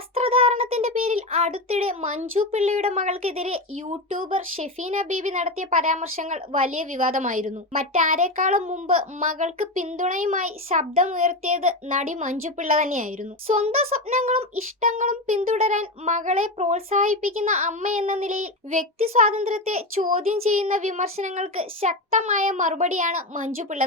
വസ്ത്രധാരണത്തിന്റെ പേരിൽ അടുത്തിടെ മഞ്ജു പിള്ളയുടെ മകൾക്കെതിരെ യൂട്യൂബർ ഷെഫീന ബീബി നടത്തിയ പരാമർശങ്ങൾ വലിയ വിവാദമായിരുന്നു. മറ്റാരേക്കാളും മുമ്പ് മകൾക്ക് പിന്തുണയുമായി ശബ്ദമുയർത്തിയത് നടി മഞ്ജു പിള്ള തന്നെയായിരുന്നു. സ്വന്തം സ്വപ്നങ്ങളും ഇഷ്ടങ്ങളും പിന്തുടരാൻ മകളെ പ്രോത്സാഹിപ്പിക്കുന്ന അമ്മ എന്ന നിലയിൽ വ്യക്തി സ്വാതന്ത്ര്യത്തെ ചോദ്യം ചെയ്യുന്ന വിമർശനങ്ങൾക്ക് ശക്തമായ മറുപടിയാണ് മഞ്ജു പിള്ള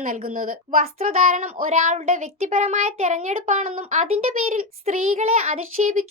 നൽകുന്നത്. വസ്ത്രധാരണം ഒരാളുടെ വ്യക്തിപരമായ തെരഞ്ഞെടുപ്പാണെന്നും അതിന്റെ പേരിൽ സ്ത്രീകളെ അധിക്ഷേപിക്കുകയോ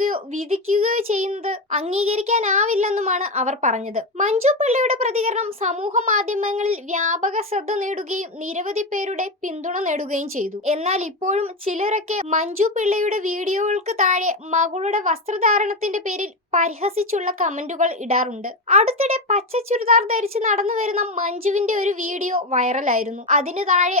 വിധിക്കുകയോ ചെയ്യുന്നത് അംഗീകരിക്കാനാവില്ലെന്നുമാണ് അവർ പറഞ്ഞത്. മഞ്ജു പിള്ളയുടെ പ്രതികരണം സമൂഹ മാധ്യമങ്ങളിൽ വ്യാപക ശ്രദ്ധ നേടുകയും നിരവധി പേരുടെ പിന്തുണ നേടുകയും ചെയ്തു. എന്നാൽ ഇപ്പോഴും ചിലരൊക്കെ മഞ്ജു പിള്ളയുടെ വീഡിയോകൾക്ക് താഴെ മകളുടെ വസ്ത്രധാരണത്തിന്റെ പേരിൽ പരിഹസിച്ചുള്ള കമന്റുകൾ ഇടാറുണ്ട്. അടുത്തിടെ പച്ച ചുരിദാർ ധരിച്ച് നടന്നു വരുന്ന മഞ്ജുവിന്റെ ഒരു വീഡിയോ വൈറലായിരുന്നു. അതിന് താഴെ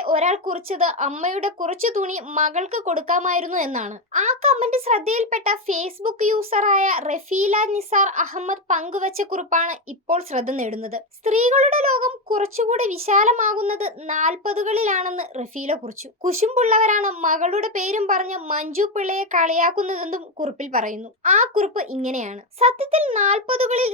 ഒരാൾ കുറിച്ചത് അമ്മയുടെ കുറച്ചു തുണി മകൾക്ക് കൊടുക്കാമായിരുന്നു എന്നാണ്. ആ കമന്റ് ശ്രദ്ധയിൽപ്പെട്ട ഫേസ്ബുക്ക് യൂസറായ റഫീല നിസാർ അഹമ്മദ് പങ്കുവച്ച കുറിപ്പാണ് ഇപ്പോൾ ശ്രദ്ധ നേടുന്നത്. സ്ത്രീകളുടെ ലോകം കുറച്ചുകൂടി വിശാലമാകുന്നത് 40കളിലാണെന്ന് റഫീല കുറിച്ചു. കുശുമ്പുള്ളവരാണ് മകളുടെ പേരും പറഞ്ഞ് മഞ്ജു പിള്ളയെ കളിയാക്കുന്നതെന്നും കുറിപ്പിൽ പറയുന്നു. ആ കുറിപ്പ് ഇങ്ങനെയാണ്: സത്യത്തിൽ 40കളിൽ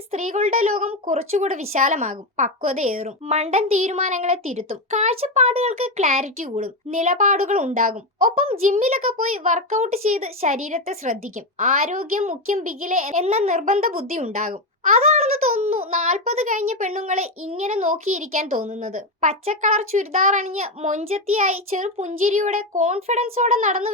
സ്ത്രീകളുടെ ലോകം കുറച്ചുകൂടി വിശാലമാകും, പക്വതയേറും, മണ്ടൻ തീരുമാനങ്ങളെ തിരുത്തും, കാഴ്ചപ്പാടുകൾക്ക് ക്ലാരിറ്റി കൂടും, നിലപാടുകൾ ഉണ്ടാകും, ഒപ്പം ജിമ്മിലൊക്കെ പോയി വർക്കൗട്ട് ചെയ്ത് ശരീരത്തെ ശ്രദ്ധിക്കും, ആരോഗ്യം മുഖ്യം ബിഗിലെ എന്ന നിർബന്ധ ബുദ്ധി ഉണ്ടാകും. അതാണെന്ന് തോന്നുന്നു 40 കഴിഞ്ഞ പെണ്ണുങ്ങളെ ഇങ്ങനെ നോക്കിയിരിക്കാൻ തോന്നുന്നത്. പച്ചക്കളർ ചുരിദാർ അണിഞ്ഞ് മൊഞ്ചത്തിയായി ചെറു പുഞ്ചിരിയോടെ കോൺഫിഡൻസോടെ നടന്നു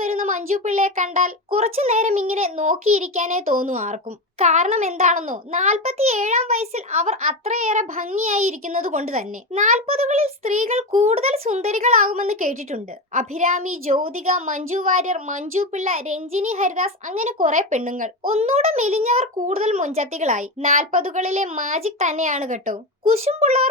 വരുന്ന മഞ്ജു പിള്ളയെ കണ്ടാൽ കുറച്ചു നേരം ഇങ്ങനെ നോക്കിയിരിക്കാനേ തോന്നൂ ആർക്കും. കാരണം എന്താണെന്നോ, 47ാം വയസ്സിൽ അവർ അത്രയേറെ ഭംഗിയായി ഇരിക്കുന്നത് കൊണ്ട് തന്നെ. 40കളിൽ സ്ത്രീകൾ കൂടുതൽ സുന്ദരികളാകുമെന്ന് കേട്ടിട്ടുണ്ട്. അഭിരാമി, ജ്യോതിക, മഞ്ജു വാര്യർ, മഞ്ജു പിള്ള, രഞ്ജിനി ഹരിദാസ്, അങ്ങനെ കുറെ പെണ്ണുങ്ങൾ. ഒന്നൂടെ മെലിഞ്ഞവർ കൂടുതൽ മൊഞ്ചത്തികളായി. 40കളിലെ മാജിക് തന്നെയാണ് കേട്ടോ. കുശുമ്പുള്ളവർ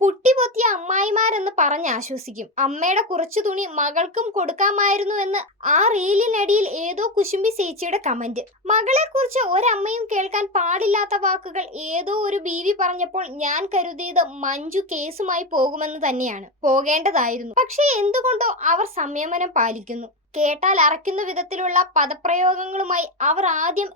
പുട്ടിപൊത്തിയ അമ്മായിമാരെന്ന് പറഞ്ഞ് ആശ്വസിക്കും. അമ്മയുടെ കുറച്ചു തുണി മകൾക്കും കൊടുക്കാമായിരുന്നു എന്ന് ആ റീലിനടിയിൽ ഏതോ കുശുമ്പി ചേച്ചിയുടെ കമന്റ്. മകളെ കുറിച്ച് ഒരമ്മയും കേൾക്കാൻ പാടില്ലാത്ത വാക്കുകൾ ഏതോ ഒരു ബീവി പറഞ്ഞപ്പോൾ ഞാൻ കരുതിയത് മഞ്ജു കേസുമായി പോകുമെന്ന് തന്നെയാണ്. പോകേണ്ടതായിരുന്നു. പക്ഷേ എന്തുകൊണ്ടോ അവർ സംയമനം പാലിക്കുന്നു. കേട്ടാൽ അറയ്ക്കുന്ന വിധത്തിലുള്ള പദപ്രയോഗങ്ങളുമായി അവർ ആദ്യം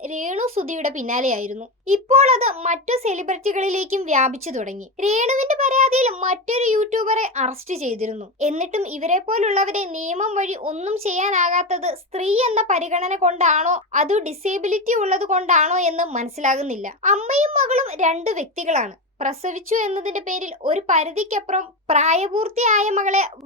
രേണു സുധിയുടെ പിന്നാലെയായിരുന്നു. ഇപ്പോൾ അത് മറ്റു സെലിബ്രിറ്റികളിലേക്കും വ്യാപിച്ചു തുടങ്ങി. രേണുവിന്റെ പരാതിയിൽ മറ്റൊരു യൂട്യൂബറെ അറസ്റ്റ് ചെയ്തിരുന്നു. എന്നിട്ടും ഇവരെ പോലുള്ളവരെ നിയമം വഴി ഒന്നും ചെയ്യാനാകാത്തത് സ്ത്രീ എന്ന പരിഗണന കൊണ്ടാണോ അതോ ഡിസേബിലിറ്റി ഉള്ളത് കൊണ്ടാണോ എന്ന് മനസ്സിലാകുന്നില്ല. അമ്മയും മകളും 2 വ്യക്തികളാണ്. പ്രസവിച്ചു എന്നതിന്റെ പേരിൽ ഒരു പരിധിക്കപ്പുറം പ്രായപൂർത്തിയായ മകളെ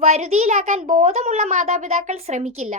വരുതിയിലാക്കാൻ ബോധമുള്ള മാതാപിതാക്കൾ ശ്രമിക്കില്ല.